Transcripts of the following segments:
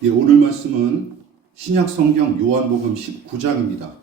예, 오늘 말씀은 신약 성경 요한복음 19장입니다.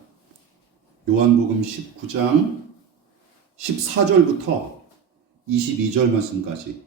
요한복음 19장 14절부터 22절 말씀까지.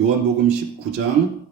요한복음 19장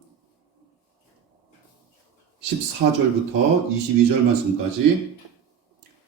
14절부터 22절 말씀까지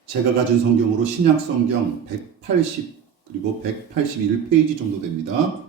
제가 가진 성경으로 신약 성경 180 그리고 181페이지 정도 됩니다.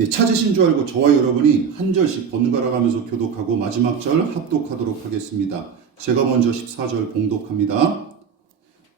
예, 찾으신 줄 알고 저와 여러분이 한 절씩 번갈아 가면서 교독하고 마지막 절 합독하도록 하겠습니다. 제가 먼저 14절 봉독합니다.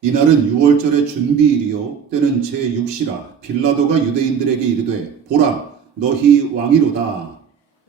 이날은 유월절의 준비일이요 때는 제6시라. 빌라도가 유대인들에게 이르되 보라 너희 왕이로다.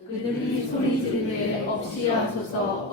그들이 소리 지르되 없이하소서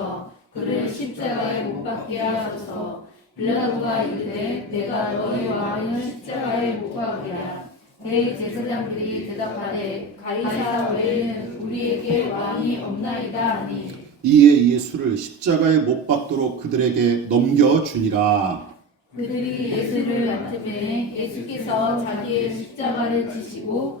그를 십자가에 못 박게 하소서. 빌라도가 이르되 내가 너희 왕을 십자가에 못 박으랴. 대제사장들이 대답하되 가이사 외에는 우리에게 왕이 없나이다 하니 이에 예수를 십자가에 못 박도록 그들에게 넘겨주니라. 그들이 예수를 맡음에 예수께서 자기의 십자가를 지시고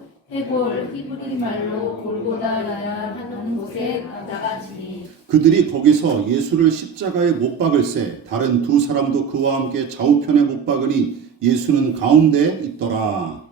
헤골 히브리 말로 골고다라 하는 곳에 나가시니 그들이 거기서 예수를 십자가에 못 박을새 다른 두 사람도 그와 함께 좌우편에 못 박으니 예수는 가운데 있더라.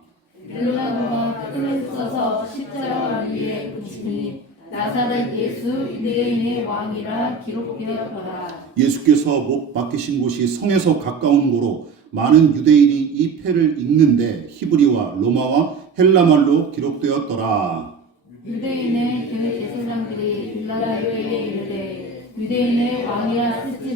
빌라도가 끈을 써서 십자가 위에 붙이니 나사렛 예수 유대인의 왕이라 기록되었더라. 예수께서 못 박히신 곳이 성에서 가까운 고로 많은 유대인이 이 패를 읽는데 히브리와 로마와 헬라말로 기록되었더라. 유대인의 대제사장들이 빌라도에게 이르되 유대인의 왕이라 쓰지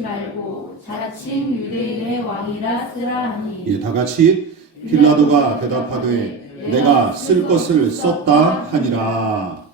말고 자칭 유대인의 왕이라 쓰라 하니 예, 다 같이 빌라도가 대답하되 내가 쓸 것을 썼다 하니라.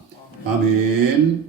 아멘.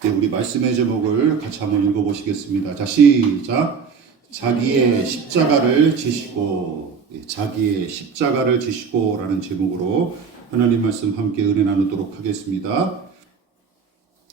네, 우리 말씀의 제목을 같이 한번 읽어보시겠습니다. 자, 시작. 자기의 십자가를 지시고, 자기의 십자가를 지시고라는 제목으로 하나님 말씀 함께 은혜 나누도록 하겠습니다.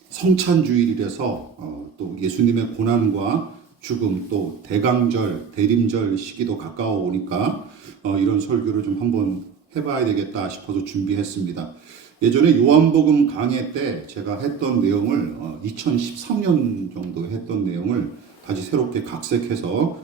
성찬주일이라서 또 예수님의 고난과 죽음 또 대강절, 대림절 시기도 가까워 오니까 이런 설교를 좀 한번 해봐야 되겠다 싶어서 준비했습니다. 예전에 요한복음 강해 때 제가 했던 내용을 2013년 정도 했던 내용을 다시 새롭게 각색해서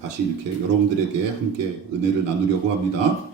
다시 이렇게 여러분들에게 함께 은혜를 나누려고 합니다.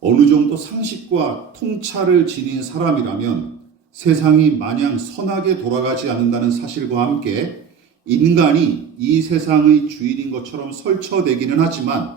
어느 정도 상식과 통찰을 지닌 사람이라면 세상이 마냥 선하게 돌아가지 않는다는 사실과 함께 인간이 이 세상의 주인인 것처럼 설쳐되기는 하지만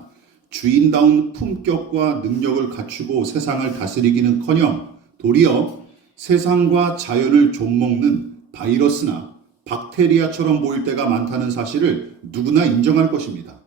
주인다운 품격과 능력을 갖추고 세상을 다스리기는커녕 도리어 세상과 자연을 좀먹는 바이러스나 박테리아처럼 보일 때가 많다는 사실을 누구나 인정할 것입니다.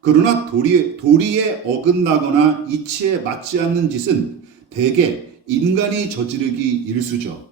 그러나 도리에 어긋나거나 이치에 맞지 않는 짓은 대개 인간이 저지르기 일쑤죠.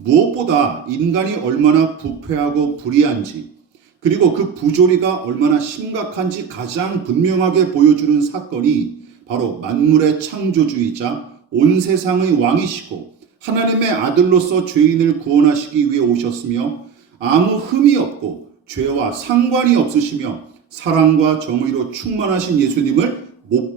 무엇보다 인간이 얼마나 부패하고 불의한지 그리고 그 부조리가 얼마나 심각한지 가장 분명하게 보여주는 사건이 바로 만물의 창조주이자 온 세상의 왕이시고 하나님의 아들로서 죄인을 구원하시기 위해 오셨으며 아무 흠이 없고 죄와 상관이 없으시며 사랑과 정의로 충만하신 예수님을 못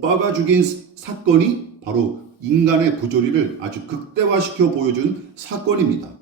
박아 죽인 사건이 바로 인간의 부조리를 아주 극대화시켜 보여준 사건입니다.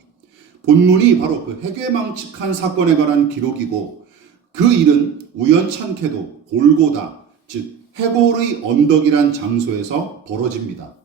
본문이 바로 그 해괴망측한 사건에 관한 기록이고 그 일은 우연찮게도 골고다, 즉 해골의 언덕이란 장소에서 벌어집니다.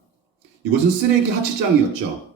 이곳은 쓰레기 하치장이었죠.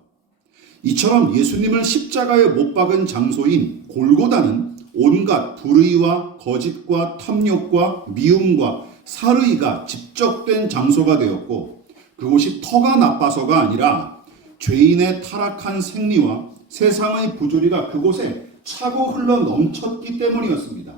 이처럼 예수님을 십자가에 못 박은 장소인 골고다는 온갖 불의와 거짓과 탐욕과 미움과 살의가 집적된 장소가 되었고 그곳이 터가 나빠서가 아니라 죄인의 타락한 생리와 세상의 부조리가 그곳에 차고 흘러 넘쳤기 때문이었습니다.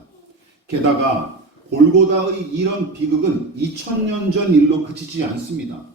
게다가 골고다의 이런 비극은 2000년 전 일로 그치지 않습니다.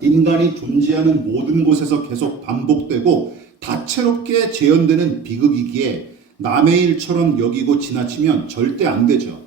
인간이 존재하는 모든 곳에서 계속 반복되고 다채롭게 재현되는 비극이기에 남의 일처럼 여기고 지나치면 절대 안 되죠.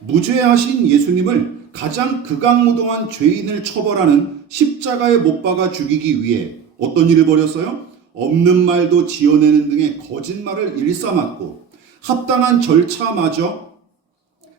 무죄하신 예수님을 가장 극악무도한 죄인을 처벌하는 십자가에 못 박아 죽이기 위해 어떤 일을 벌였어요? 없는 말도 지어내는 등의 거짓말을 일삼았고 합당한 절차마저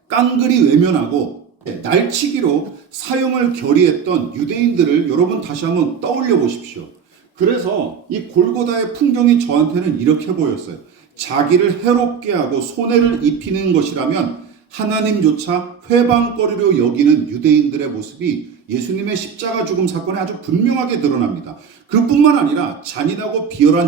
깡그리 외면하고 날치기로 사형을 결의했던 유대인들을 여러분 다시 한번 떠올려 보십시오. 그래서 이 골고다의 풍경이 저한테는 이렇게 보였어요. 자기를 해롭게 하고 손해를 입히는 것이라면 하나님조차 회방거리로 여기는 유대인들의 모습이 예수님의 십자가 죽음 사건에 아주 분명하게 드러납니다. 그뿐만 아니라 잔인하고 비열한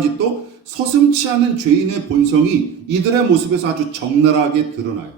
짓도 서슴치 않은 죄인의 본성이 이들의 모습에서 아주 적나라하게 드러나요.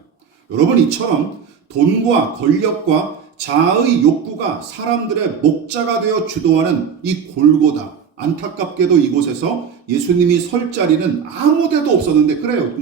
여러분, 이처럼 돈과 권력과 자아의 욕구가 사람들의 목자가 되어 주도하는 이 골고다, 안타깝게도 이곳에서 예수님이 설 자리는 아무 데도 없었는데, 그래요,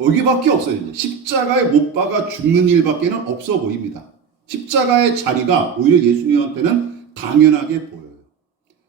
여기밖에 없어요. 이제 십자가에 못 박아 죽는 일밖에는 없어 보입니다. 십자가의 자리가 오히려 예수님한테는 당연하게 보여요.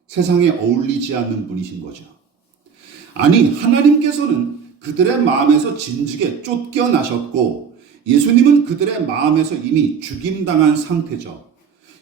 세상에 어울리지 않는 분이신 거죠. 아니, 하나님께서는 그들의 마음에서 진즉에 쫓겨나셨고 예수님은 그들의 마음에서 이미 죽임당한 상태죠.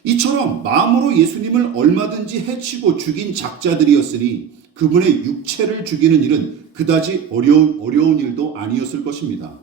이처럼 마음으로 예수님을 얼마든지 해치고 죽인 작자들이었으니 그분의 육체를 죽이는 일은 그다지 어려운 일도 아니었을 것입니다.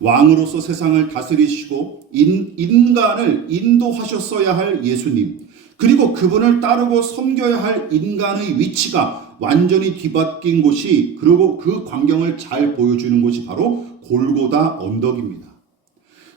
왕으로서 세상을 다스리시고 인간을 인도하셨어야 할 예수님, 그리고 그분을 따르고 섬겨야 할 인간의 위치가 완전히 뒤바뀐 곳이, 그리고 그 광경을 잘 보여주는 곳이 바로 골고다 언덕입니다.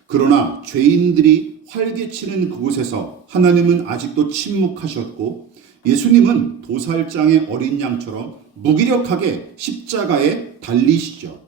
그러나 죄인들이 활개치는 그곳에서 하나님은 아직도 침묵하셨고 예수님은 도살장의 어린 양처럼 무기력하게 십자가에 달리시죠.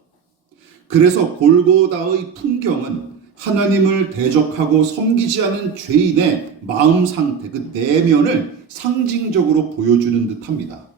그래서 골고다의 풍경은 하나님을 대적하고 섬기지 않은 죄인의 마음 상태, 그 내면을 상징적으로 보여주는 듯합니다.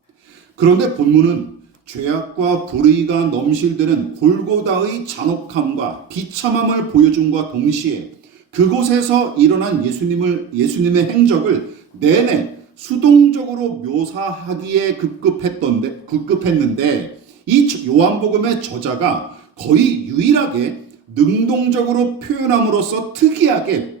그런데 본문은 죄악과 불의가 넘실대는 골고다의 잔혹함과 비참함을 보여줌과 동시에 그곳에서 일어난 예수님의 행적을 내내 수동적으로 묘사하기에 급급했는데 이 요한복음의 저자가 거의 유일하게 능동적으로 표현함으로써 특이하게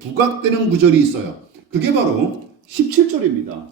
부각되는 구절이 있어요. 그게 바로 17절입니다.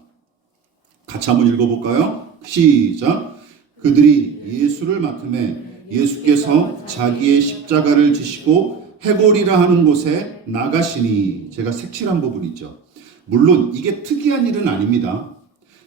같이 한번 읽어볼까요? 시작. 그들이 예수를 맡음에 예수께서 자기의 십자가를 지시고 해골이라 하는 곳에 나가시니. 제가 색칠한 부분 있죠. 물론 이게 특이한 일은 아닙니다.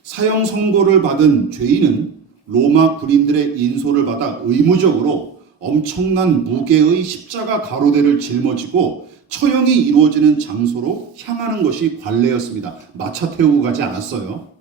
사형 선고를 받은 죄인은 로마 군인들의 인소를 받아 의무적으로 엄청난 무게의 십자가 가로대를 짊어지고 처형이 이루어지는 장소로 향하는 것이 관례였습니다. 마차 태우고 가지 않았어요.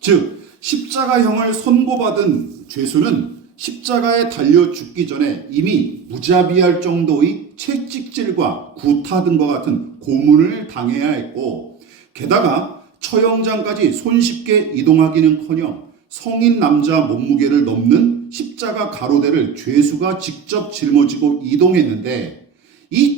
즉 십자가형을 선고받은 죄수는 십자가에 달려 죽기 전에 이미 무자비할 정도의 채찍질과 구타 등과 같은 고문을 당해야 했고, 게다가 처형장까지 손쉽게 이동하기는커녕 성인 남자 몸무게를 넘는 십자가 가로대를 죄수가 직접 짊어지고 이동했는데, 이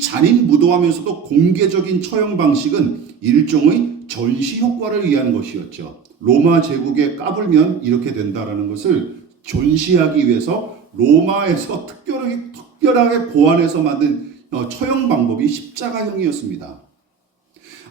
잔인무도하면서도 공개적인 처형 방식은 일종의 전시 효과를 위한 것이었죠. 로마 제국에 까불면 이렇게 된다라는 것을 전시하기 위해서 로마에서 특별하게 고안해서 만든 처형 방법이 십자가형이었습니다.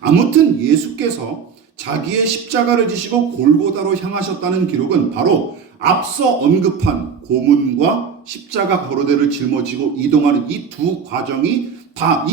아무튼 예수께서 자기의 십자가를 지시고 골고다로 향하셨다는 기록은 바로 앞서 언급한 고문과 십자가 가로대를 짊어지고 이동하는 이 두 과정을 다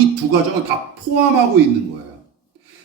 포함하고 있는 거예요.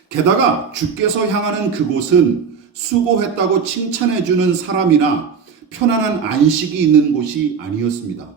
게다가 주께서 향하는 그곳은 수고했다고 칭찬해주는 사람이나 편안한 안식이 있는 곳이 아니었습니다.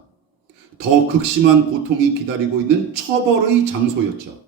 더 극심한 고통이 기다리고 있는 처벌의 장소였죠.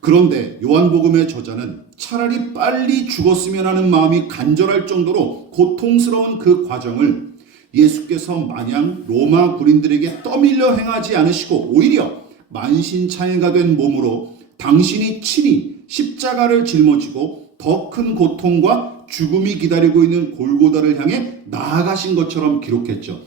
그런데 요한복음의 저자는 차라리 빨리 죽었으면 하는 마음이 간절할 정도로 고통스러운 그 과정을 예수께서 마냥 로마 군인들에게 떠밀려 행하지 않으시고 오히려 만신창이가 된 몸으로 당신이 친히 십자가를 짊어지고 더 큰 고통과 죽음이 기다리고 있는 골고다를 향해 나아가신 것처럼 기록했죠.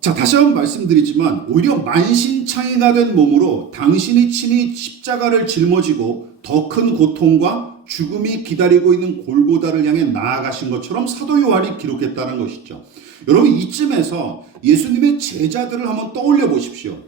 자, 다시 한번 말씀드리지만 오히려 만신창이가 된 몸으로 당신이 친히 십자가를 짊어지고 더 큰 고통과 죽음이 기다리고 있는 골고다를 향해 나아가신 것처럼 사도 요한이 기록했다는 것이죠. 여러분, 이쯤에서 예수님의 제자들을 한번 떠올려 보십시오.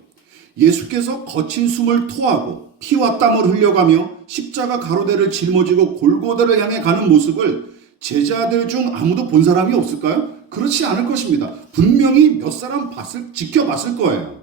예수께서 거친 숨을 토하고 피와 땀을 흘려가며 십자가 가로대를 짊어지고 골고다를 향해 가는 모습을 제자들 중 아무도 본 사람이 없을까요? 그렇지 않을 것입니다. 분명히 몇 사람 지켜봤을 거예요.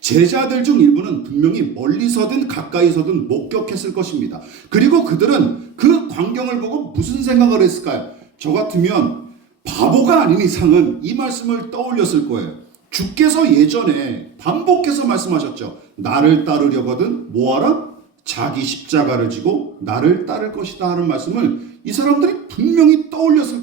제자들 중 일부는 분명히 멀리서든 가까이서든 목격했을 것입니다. 그리고 그들은 그 광경을 보고 무슨 생각을 했을까요? 저 같으면 바보가 아닌 이상은 이 말씀을 떠올렸을 거예요. 주께서 예전에 반복해서 말씀하셨죠. 나를 따르려거든 뭐하라? 자기 십자가를 지고 나를 따를 것이다 하는 말씀을 이 사람들이 분명히 떠올렸을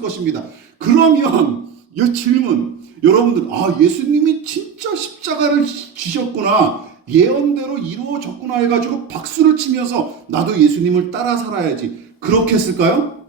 것입니다. 그러면 이 질문, 여러분들, 예수님이 진짜 십자가를 지셨구나, 예언대로 이루어졌구나 해가지고 박수를 치면서 나도 예수님을 따라 살아야지, 그렇게 했을까요?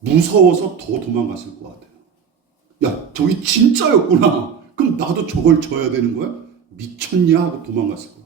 무서워서 더 도망갔을 것 같아요. 야, 저기 진짜였구나, 그럼 나도 저걸 져야 되는 거야? 미쳤냐 하고 도망갔을 거야.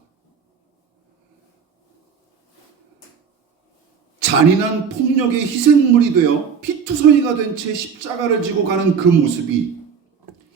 잔인한 폭력의 희생물이 되어 피투성이가 된 채 십자가를 지고 가는 그 모습이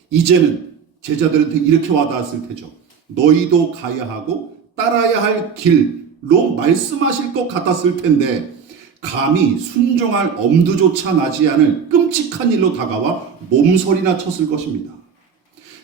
이제는 제자들한테 이렇게 와닿았을 테죠. 너희도 가야 하고 따라야 할 길로 말씀하실 것 같았을 텐데 감히 순종할 엄두조차 나지 않을 끔찍한 일로 다가와 몸서리나 쳤을 것입니다.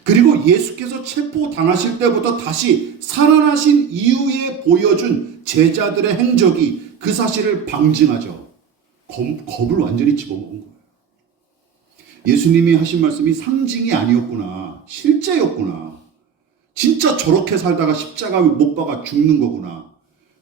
그리고 예수께서 체포당하실 때부터 다시 살아나신 이후에 보여준 제자들의 행적이 그 사실을 방증하죠. 겁을 완전히 집어먹은 거예요. 예수님이 하신 말씀이 상징이 아니었구나, 실제였구나, 진짜 저렇게 살다가 십자가에 못 박아 죽는 거구나,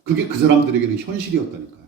그게 그 사람들에게는 현실이었다니까요.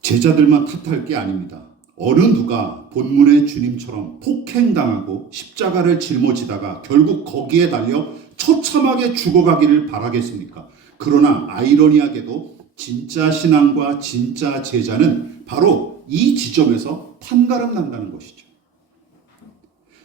제자들만 탓할 게 아닙니다. 어느 누가 본문의 주님처럼 폭행당하고 십자가를 짊어지다가 결국 거기에 달려 처참하게 죽어가기를 바라겠습니까? 그러나 아이러니하게도 진짜 신앙과 진짜 제자는 바로 이 지점에서 판가름 난다는 것이죠.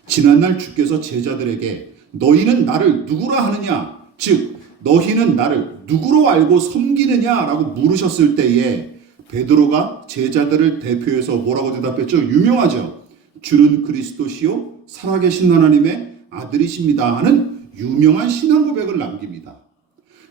지난날 주께서 제자들에게 너희는 나를 누구라 하느냐, 즉 너희는 나를 누구로 알고 섬기느냐라고 물으셨을 때에 베드로가 제자들을 대표해서 뭐라고 대답했죠? 유명하죠. 주는 그리스도시요 살아계신 하나님의 아들이십니다 하는 유명한 신앙 고백을 남깁니다.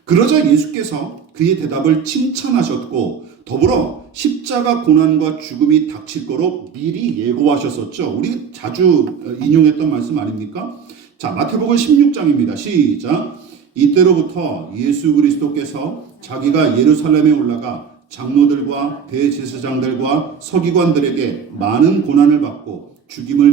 그러자 예수께서 그의 대답을 칭찬하셨고 더불어 십자가 고난과 죽음이 닥칠 거로 미리 예고하셨었죠. 우리 자주 인용했던 말씀 아닙니까? 자, 마태복음 16장입니다. 시작. 이때로부터 예수 그리스도께서 자기가 예루살렘에 올라가 장로들과 대제사장들과 서기관들에게 많은 고난을 받고 죽임을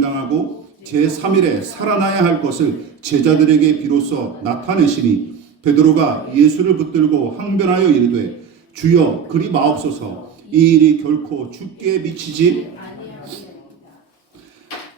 당하고 제3일에 살아나야 할 것을 제자들에게 비로소 나타내시니 베드로가 예수를 붙들고 항변하여 이르되 주여 그리 마옵소서, 이 일이 결코 주께 미치지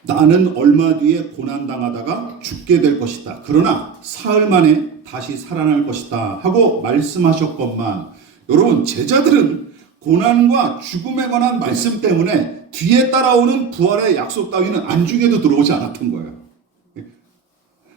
나는 얼마 뒤에 고난당하다가 죽게 될 것이다. 그러나 사흘 만에 다시 살아날 것이다 하고 말씀하셨건만 여러분, 제자들은 고난과 죽음에 관한 말씀 때문에 뒤에 따라오는 부활의 약속 따위는 안중에도 들어오지 않았던 거예요.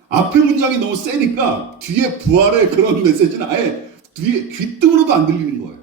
앞에 문장이 너무 세니까 뒤에 부활의 그런 메시지는 아예 뒤에 귓등으로도 안 들리는 거예요.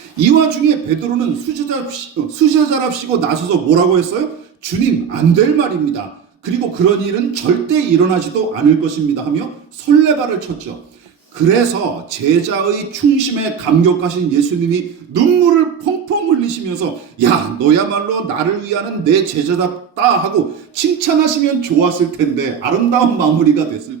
이 와중에 베드로는 수제자랍시고 나서서 뭐라고 했어요? 주님, 안 될 말입니다. 그리고 그런 일은 절대 일어나지도 않을 것입니다 하며 설레발을 쳤죠. 그래서 제자의 충심에 감격하신 예수님이 눈물을 펑펑 흘리시면서 야, 너야말로 나를 위하는 내 제자답다 하고 칭찬하시면 좋았을 텐데, 아름다운 마무리가 됐을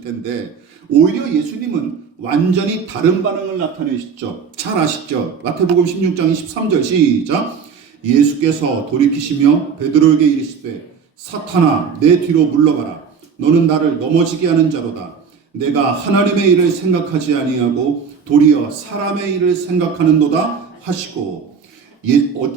텐데 오히려 예수님은 완전히 다른 반응을 나타내시죠. 잘 아시죠? 마태복음 16장 23절 시작. 예수께서 돌이키시며 베드로에게 이르시되 사탄아 내 뒤로 물러가라. 너는 나를 넘어지게 하는 자로다. 내가 하나님의 일을 생각하지 아니하고 도리어 사람의 일을 생각하는도다 하시고,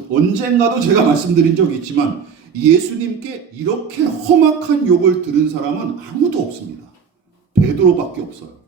언젠가도 제가 말씀드린 적이 있지만 예수님께 이렇게 험악한 욕을 들은 사람은 아무도 없습니다. 베드로밖에 없어요.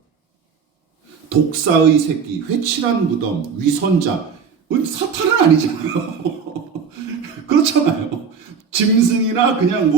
독사의 새끼, 회칠한 무덤, 위선자, 사탄은 아니잖아요. 그렇잖아요. 짐승이나 그냥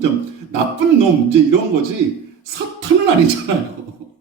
좀 나쁜 놈 이제 이런 거지 사탄은 아니잖아요.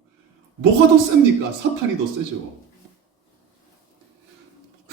뭐가 더 셉니까? 사탄이 더 세죠.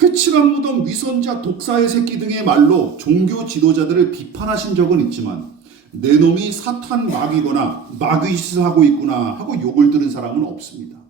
회칠한 무덤, 위선자, 독사의 새끼 등의 말로 종교 지도자들을 비판하신 적은 있지만 내 놈이 사탄 마귀거나 마귀짓을 하고 있구나 하고 욕을 들은 사람은 없습니다.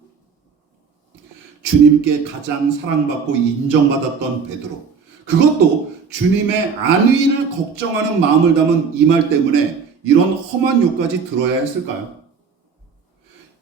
주님께 가장 사랑받고 인정받았던 베드로, 그것도 주님의 안위를 걱정하는 마음을 담은 이 말 때문에 이런 험한 욕까지 들어야 했을까요?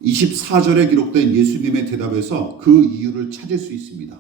24절에 기록된 예수님의 대답에서 그 이유를 찾을 수 있습니다.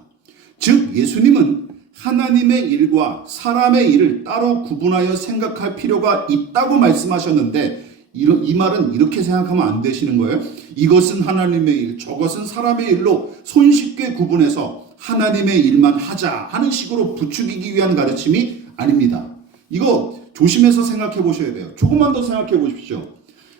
즉 예수님은 하나님의 일과 사람의 일을 따로 구분하여 생각할 필요가 있다고 말씀하셨는데 이 말은 이렇게 생각하면 안 되시는 거예요. 이것은 하나님의 일, 저것은 사람의 일로 손쉽게 구분해서 하나님의 일만 하자 하는 식으로 부추기기 위한 가르침이 아닙니다. 이거 조심해서 생각해 보셔야 돼요. 조금만 더 생각해 보십시오.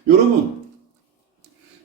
여러분,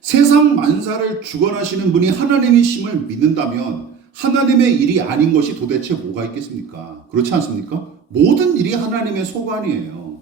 세상 만사를 주관하시는 분이 하나님이심을 믿는다면 하나님의 일이 아닌 것이 도대체 뭐가 있겠습니까? 그렇지 않습니까? 모든 일이 하나님의 소관이에요.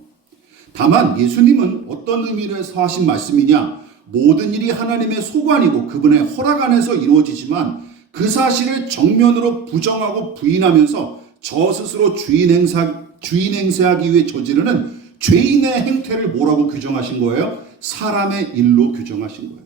다만 예수님은 어떤 의미로 해서 하신 말씀이냐? 모든 일이 하나님의 소관이고 그분의 허락 안에서 이루어지지만 그 사실을 정면으로 부정하고 부인하면서 저 스스로 주인 행세하기 위해 저지르는 죄인의 행태를 뭐라고 규정하신 거예요? 사람의 일로 규정하신 거예요.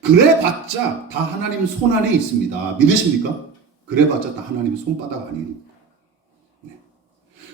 그래봤자 다 하나님 손 안에 있습니다. 믿으십니까? 그래봤자 다 하나님 손바닥 아니에요. 네.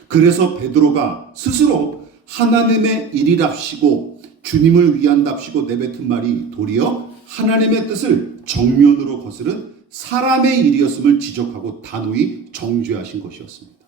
그래서 베드로가 스스로 하나님의 일이랍시고 주님을 위한답시고 내뱉은 말이 도리어 하나님의 뜻을 정면으로 거스른 사람의 일이었음을 지적하고 단호히 정죄하신 것이었습니다.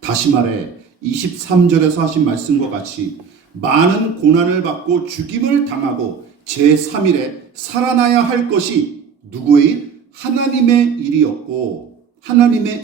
다시 말해 23절에서 하신 말씀과 같이 많은 고난을 받고 죽임을 당하고 제3일에 살아나야 할 것이 누구의 일? 하나님의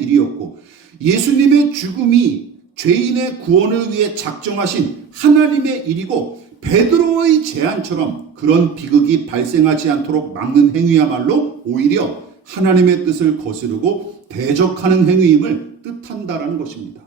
일이었고 예수님의 죽음이 죄인의 구원을 위해 작정하신 하나님의 일이고 베드로의 제안처럼 그런 비극이 발생하지 않도록 막는 행위야말로 오히려 하나님의 뜻을 거스르고 대적하는 행위임을 뜻한다라는 것입니다.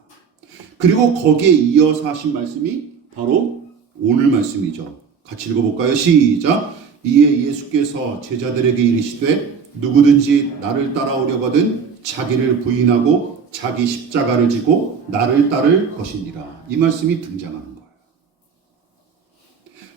그리고 거기에 이어서 하신 말씀이 바로 오늘 말씀이죠. 같이 읽어볼까요? 시작. 이에 예수께서 제자들에게 이르시되 누구든지 나를 따라오려거든 자기를 부인하고 자기 십자가를 지고 나를 따를 것이니라. 이 말씀이 등장하는 거예요.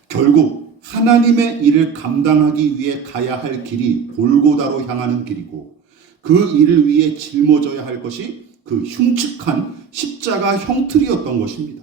결국 하나님의 일을 감당하기 위해 가야 할 길이 골고다로 향하는 길이고 그 일을 위해 짊어져야 할 것이 그 흉측한 십자가 형틀이었던 것입니다.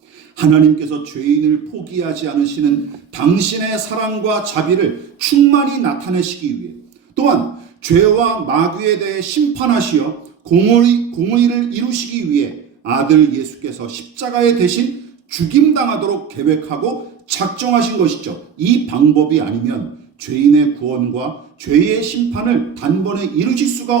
하나님께서 죄인을 포기하지 않으시는 당신의 사랑과 자비를 충만히 나타내시기 위해 또한 죄와 마귀에 대해 심판하시어 공의를 이루시기 위해 아들 예수께서 십자가에 대신 죽임당하도록 계획하고 작정하신 것이죠. 이 방법이 아니면 죄인의 구원과 죄의 심판을 단번에 이루실 수가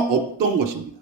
없던 것입니다.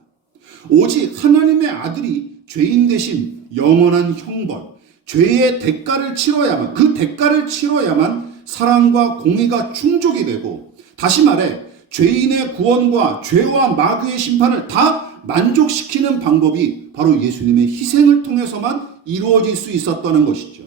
오직 하나님의 아들이 죄인 대신 영원한 형벌, 죄의 대가를 치러야만, 그 대가를 치러야만 사랑과 공의가 충족이 되고, 다시 말해 죄인의 구원과 죄와 마귀의 심판을 다 만족시키는 방법이 바로 예수님의 희생을 통해서만 이루어질 수 있었다는 것이죠.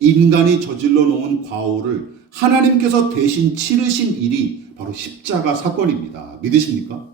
인간이 저질러 놓은 과오를 하나님께서 대신 치르신 일이 바로 십자가 사건입니다. 믿으십니까?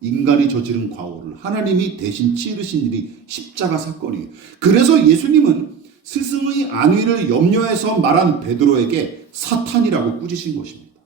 인간이 저지른 과오를 하나님이 대신 치르신 일이 십자가 사건이에요. 그래서 예수님은 스승의 안위를 염려해서 말한 베드로에게 사탄이라고 꾸짖으신 것입니다.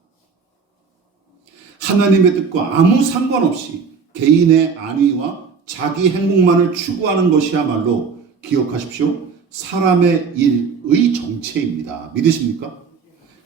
하나님의 뜻과 아무 상관없이 개인의 안위와 자기 행복만을 추구하는 것이야말로 기억하십시오. 사람의 일의 정체입니다. 믿으십니까?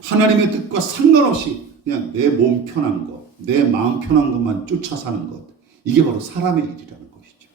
하나님의 뜻과 상관없이 그냥 내 몸 편한 것, 내 마음 편한 것만 쫓아 사는 것, 이게 바로 사람의 일이라는 것이죠.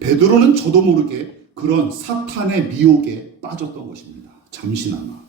베드로는 저도 모르게 그런 사탄의 미혹에 빠졌던 것입니다. 잠시나마.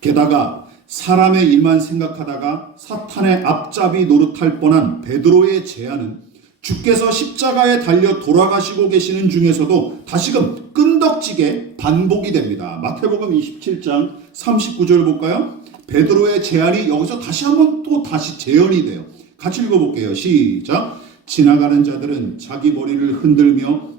게다가 사람의 일만 생각하다가 사탄의 앞잡이 노릇할 뻔한 베드로의 제안은 주께서 십자가에 달려 돌아가시고 계시는 중에서도 다시금 끈덕지게 반복이 됩니다. 마태복음 27장 39절 볼까요? 베드로의 제안이 여기서 다시 한번 또 다시 재현이 돼요. 같이 읽어볼게요. 시작. 지나가는 자들은 자기 머리를 흔들며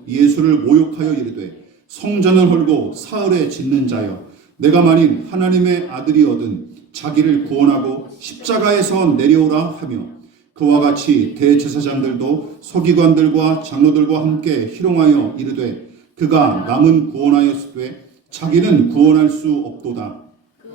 예수를 모욕하여 이르되 성전을 헐고 사흘에 짓는 자여 내가 만일 하나님의 아들이거든 자기를 구원하고 십자가에서 내려오라 하며 그와 같이 대제사장들도 서기관들과 장로들과 함께 희롱하여 이르되 그가 남은 구원하였으되 자기는 구원할 수 없도다.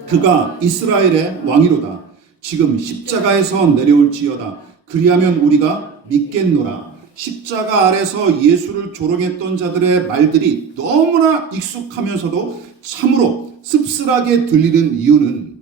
그가 이스라엘의 왕이로다. 지금 십자가에서 내려올지어다. 그리하면 우리가 믿겠노라. 십자가 아래서 예수를 조롱했던 자들의 말들이 너무나 익숙하면서도 참으로 씁쓸하게 들리는 이유는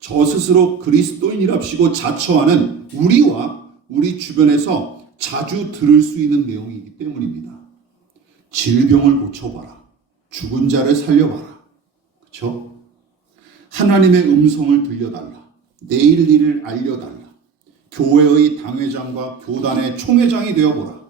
저 스스로 그리스도인이랍시고 자처하는 우리와 우리 주변에서 자주 들을 수 있는 내용이기 때문입니다. 질병을 고쳐봐라. 죽은 자를 살려봐라. 그렇죠? 하나님의 음성을 들려달라. 내일 일을 알려달라. 교회의 당회장과 교단의 총회장이 되어보라.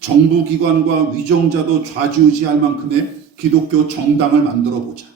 정부기관과 위정자도 좌지우지할 만큼의 기독교 정당을 만들어보자.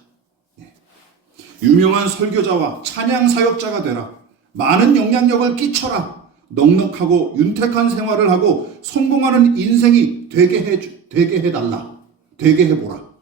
유명한 설교자와 찬양 사역자가 되라. 많은 영향력을 끼쳐라. 넉넉하고 윤택한 생활을 하고 성공하는 인생이 되게 해달라. 되게 해보라.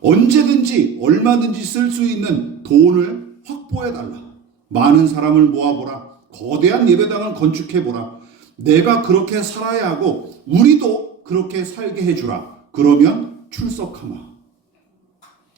언제든지 얼마든지 쓸 수 있는 돈을 확보해달라. 많은 사람을 모아보라. 거대한 예배당을 건축해보라. 내가 그렇게 살아야 하고 우리도 그렇게 살게 해주라. 그러면 출석하마.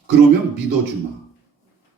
그러면 믿어주마.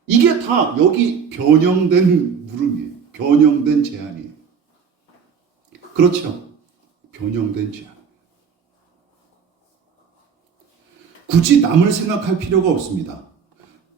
이게 다 여기 변형된 물음이에요. 변형된 제안이에요. 그렇죠? 변형된 제안. 굳이 남을 생각할 필요가 없습니다.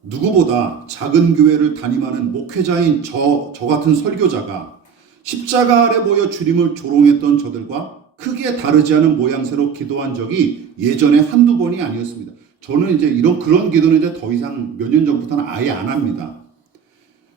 누구보다 작은 교회를 담임하는 목회자인 저 같은 설교자가 십자가 아래 모여 주님을 조롱했던 저들과 크게 다르지 않은 모양새로 기도한 적이 예전에 한두 번이 아니었습니다. 저는 이제 그런 기도는 이제 더 이상 몇 년 전부터는 아예 안 합니다.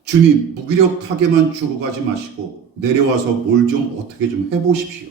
주님, 무기력하게만 죽어가지 마시고 내려와서 뭘 좀 어떻게 좀 해보십시오.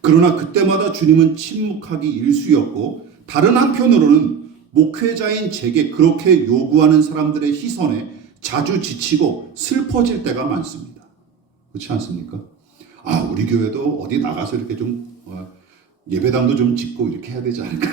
그러나 그때마다 주님은 침묵하기 일쑤였고, 다른 한편으로는 목회자인 제게 그렇게 요구하는 사람들의 시선에 자주 지치고 슬퍼질 때가 많습니다. 그렇지 않습니까? 우리 교회도 어디 나가서 이렇게 좀 예배당도 좀 짓고 이렇게 해야 되지 않을까.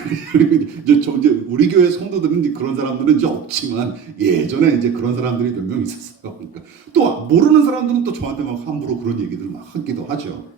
이제 우리 교회 성도들은 이제 그런 사람들은 이제 없지만 예전에 이제 그런 사람들이 몇 명 있었어요. 그러니까 또 모르는 사람들은 또 저한테 막 함부로 그런 얘기들 막 하기도 하죠.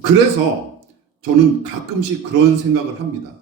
그래서 저는 가끔씩 그런 생각을 합니다.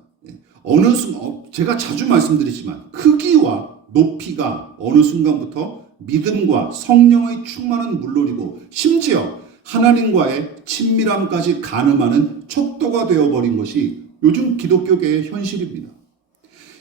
어느 순간, 제가 자주 말씀드리지만 크기와 높이가 어느 순간부터 믿음과 성령의 충만은 물론이고 심지어 하나님과의 친밀함까지 가늠하는 척도가 되어버린 것이 요즘 기독교계의 현실입니다.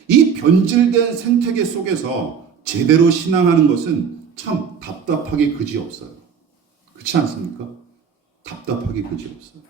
이 변질된 생태계 속에서 제대로 신앙하는 것은 참 답답하게 그지없어요. 그렇지 않습니까? 답답하게 그지없어요.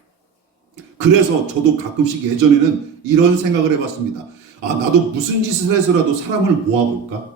그래서 저도 가끔씩 예전에는 이런 생각을 해봤습니다. 나도 무슨 짓을 해서라도 사람을 모아볼까?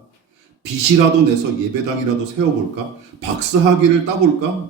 빚이라도 내서 예배당이라도 세워볼까? 박사학위를 따볼까?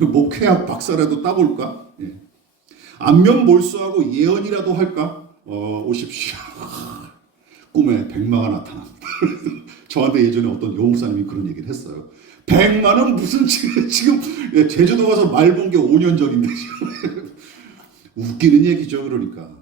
목회학 박사라도 따볼까? 안면 몰수하고 예언이라도 할까? 오십시오. 꿈에 백마가 나타납니다. 저한테 예전에 어떤 여목사님이 그런 얘기를 했어요. 백마는 무슨 지금 제주도 가서 말 본 게 5년 전인데 웃기는 얘기죠. 그러니까.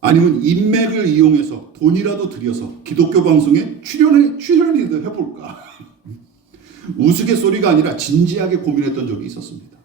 아니면 인맥을 이용해서 돈이라도 들여서 기독교 방송에 출연이라도 해볼까. 우스갯소리가 아니라 진지하게 고민했던 적이 있었습니다.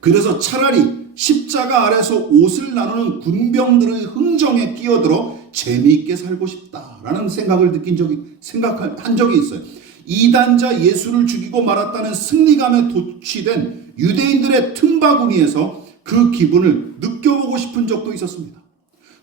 그래서 차라리 십자가 아래서 옷을 나누는 군병들의 흥정에 끼어들어 재미있게 살고 싶다라는 생각한 적이 있어요. 이단자 예수를 죽이고 말았다는 승리감에 도취된 유대인들의 틈바구니에서 그 기분을 느껴보고 싶은 적도 있었습니다.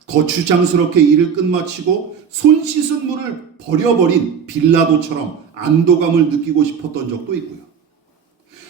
거추장스럽게 일을 끝마치고 손 씻은 물을 버려버린 빌라도처럼 안도감을 느끼고 싶었던 적도 있고요.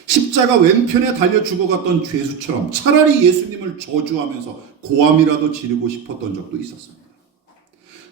십자가 왼편에 달려 죽어갔던 죄수처럼 차라리 예수님을 저주하면서 고함이라도 지르고 싶었던 적도 있었습니다.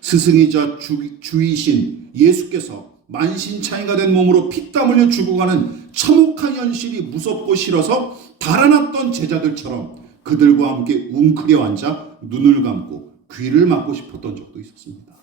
스승이자 주이신 예수께서 만신창이가 된 몸으로 피땀 흘려 죽어가는 참혹한 현실이 무섭고 싫어서 달아났던 제자들처럼 그들과 함께 웅크려 앉아 눈을 감고 귀를 막고 싶었던 적도 있었습니다.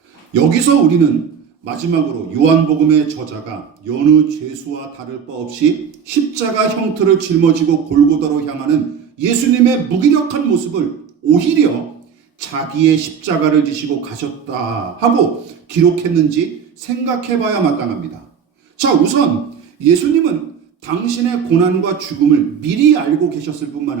여기서 우리는 마지막으로 요한복음의 저자가 여느 죄수와 다를 바 없이 십자가 형틀을 짊어지고 골고다로 향하는 예수님의 무기력한 모습을 오히려 자기의 십자가를 지시고 가셨다 하고 기록했는지 생각해 봐야 마땅합니다. 자, 우선 예수님은 당신의 고난과 죽음을 미리 알고 계셨을 뿐만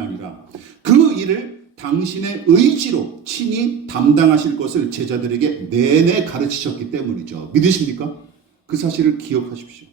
아니라 그 일을 당신의 의지로 친히 담당하실 것을 제자들에게 내내 가르치셨기 때문이죠. 믿으십니까? 그 사실을 기억하십시오.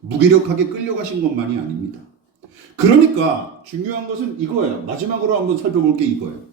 무기력하게 끌려가신 것만이 아닙니다. 그러니까 중요한 것은 이거예요. 마지막으로 한번 살펴볼 게 이거예요.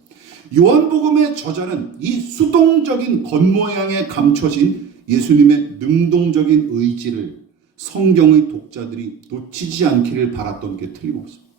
요한복음의 저자는 이 수동적인 겉모양에 감춰진 예수님의 능동적인 의지를 성경의 독자들이 놓치지 않기를 바랐던 게 틀림없습니다.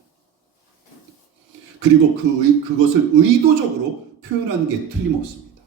그리고 그것을 의도적으로 표현한 게 틀림없습니다.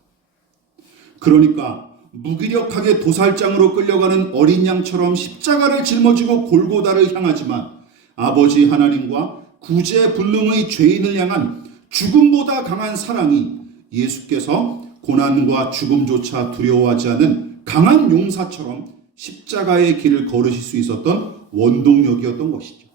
그러니까 무기력하게 도살장으로 끌려가는 어린 양처럼 십자가를 짊어지고 골고다를 향하지만 아버지 하나님과 구제불능의 죄인을 향한 죽음보다 강한 사랑이 예수께서 고난과 죽음조차 두려워하지 않은 강한 용사처럼 십자가의 길을 걸으실 수 있었던 원동력이었던 것이죠.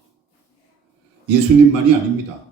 예수님만이 아닙니다.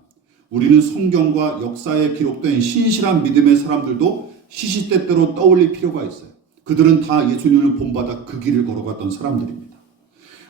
우리는 성경과 역사에 기록된 신실한 믿음의 사람들도 시시때때로 떠올릴 필요가 있어요. 그들은 다 예수님을 본받아 그 길을 걸어갔던 사람들입니다.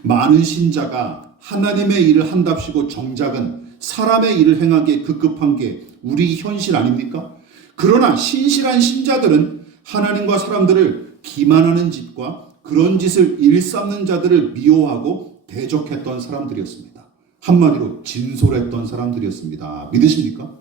많은 신자가 하나님의 일을 한답시고 정작은 사람의 일을 행하기에 급급한 게 우리 현실 아닙니까? 그러나 신실한 신자들은 하나님과 사람들을 기만하는 짓과 그런 짓을 일삼는 자들을 미워하고 대적했던 사람들이었습니다. 한마디로 진솔했던 사람들이었습니다. 믿으십니까?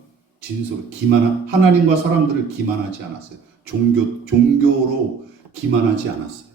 하나님과 사람들을 기만하지 않았어요. 종교로 기만하지 않았어요.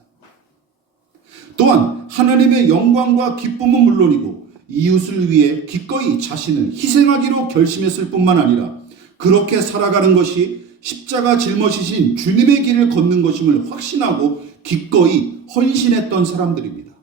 또한 하나님의 영광과 기쁨은 물론이고 이웃을 위해 기꺼이 자신을 희생하기로 결심했을 뿐만 아니라 그렇게 살아가는 것이 십자가 짊어지신 주님의 길을 걷는 것임을 확신하고 기꺼이 헌신했던 사람들입니다.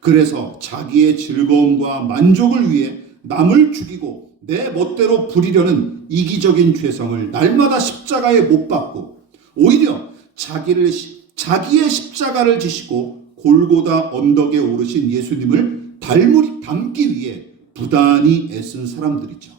그래서 자기의 즐거움과 만족을 위해 남을 죽이고 내 멋대로 부리려는 이기적인 죄성을 날마다 십자가에 못 박고 오히려 자기의 십자가를 지시고 골고다 언덕에 오르신 예수님을 닮기 위해 부단히 애쓴 사람들이죠.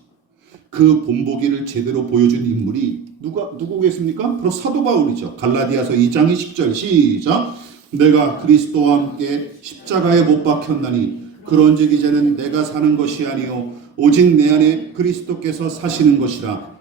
그 본보기를 제대로 보여준 인물이 누구겠습니까? 바로 사도 바울이죠. 갈라디아서 2장 10절 시작. 내가 그리스도와 함께 십자가에 못 박혔나니 그런즉 이제는 내가 사는 것이 아니요 오직 내 안에 그리스도께서 사시는 것이라.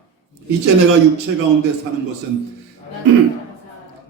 이제 내가 육체 가운데 사는 것은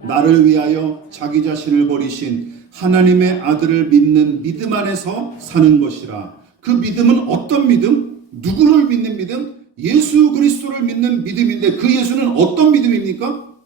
나를 위하여 자기 자신을 버리신 하나님의 아들을 믿는 믿음 안에서 사는 것이라. 그 믿음은 어떤 믿음? 누구를 믿는 믿음? 예수 그리스도를 믿는 믿음인데 그 예수는 어떤 믿음입니까?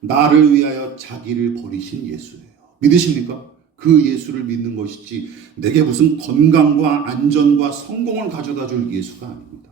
나를 위하여 자기를 버리신 예수예요. 믿으십니까? 그 예수를 믿는 것이지 내게 무슨 건강과 안전과 성공을 가져다 줄 예수가 아닙니다.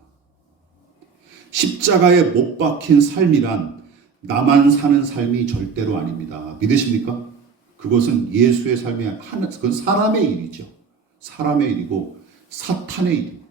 십자가에 못 박힌 삶이란 나만 사는 삶이 절대로 아닙니다. 믿으십니까? 그것은 예수의 삶이 아니라 그건 사람의 일이죠. 사람의 일이고 사탄의 일입니다.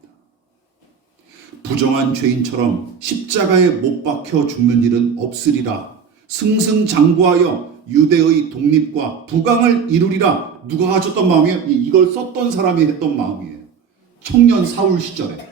부정한 죄인처럼 십자가에 못 박혀 죽는 일은 없으리라. 승승장구하여 유대의 독립과 부강을 이루리라. 누가 가졌던 마음이에요? 이걸 썼던 사람이 했던 마음이에요. 청년 사울 시절에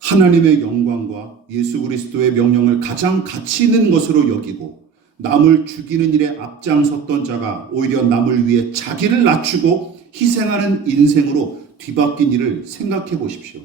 하나님의 영광과 예수 그리스도의 명령을 가장 가치 있는 것으로 여기고 남을 죽이는 일에 앞장섰던 자가 오히려 남을 위해 자기를 낮추고 희생하는 인생으로 뒤바뀐 일을 생각해 보십시오.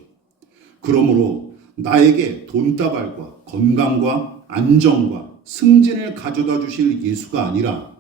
그러므로 나에게 돈다발과 건강과 안정과 승진을 가져다 주실 예수가 아니라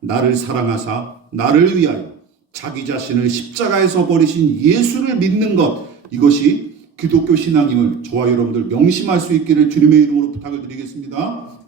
나를 사랑하사 나를 위하여 자기 자신을 십자가에서 버리신 예수를 믿는 것, 이것이 기독교 신앙임을 저와 여러분들 명심할 수 있기를 주님의 이름으로 부탁을 드리겠습니다.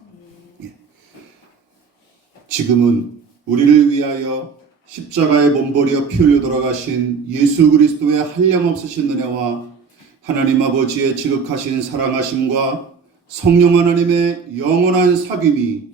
지금은 우리를 위하여 십자가에 몸버리어 피 흘려 돌아가신 예수 그리스도의 한량없으신 은혜와 하나님 아버지의 지극하신 사랑하심과 성령 하나님의 영원한 사귐이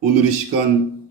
오늘 이 시간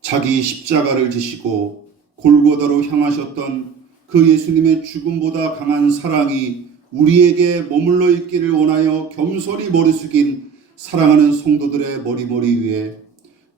자기 십자가를 지시고 골고다로 향하셨던 그 예수님의 죽음보다 강한 사랑이 우리에게 머물러 있기를 원하여 겸손히 머리 숙인 사랑하는 성도들의 머리 위에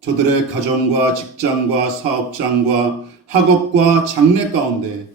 저들의 가정과 직장과 사업장과 학업과 장래 가운데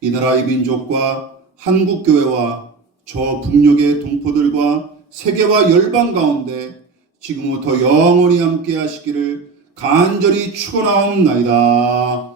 이 나라의 민족과 한국교회와 저 북녘의 동포들과 세계와 열방 가운데 지금부터 영원히 함께 하시기를 간절히 축원하옵나이다.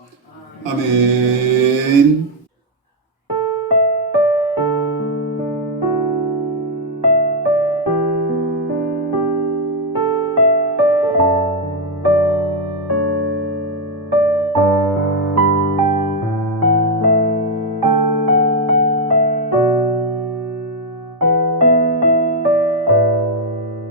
아멘.